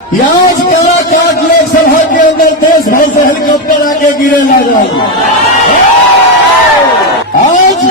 आज काराकाट लोकसभा के अंदर देश भर से हेलीकॉप्टर आके गिरे लगा। आज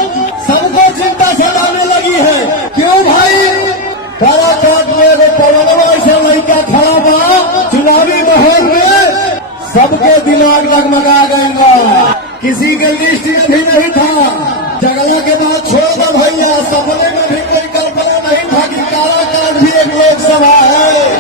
सबको चिंता सताने लगी है। क्यों भाई? काराकाट में एगो पवनवा ऐसा लड़का खड़ा बा, चुनावी माहौल में सबके दिमाग डगमगा गएगा। किसी के लिस्ट में भी नहीं था। जगला के बाद छोड़ दो भैया, सपने में भी कोई कल्पना नहीं था कि काराकाट भी एक लोकसभा है।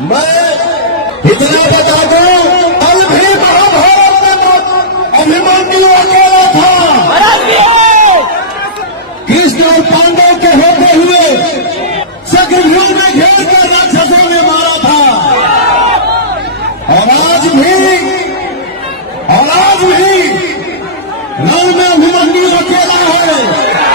मैं इतना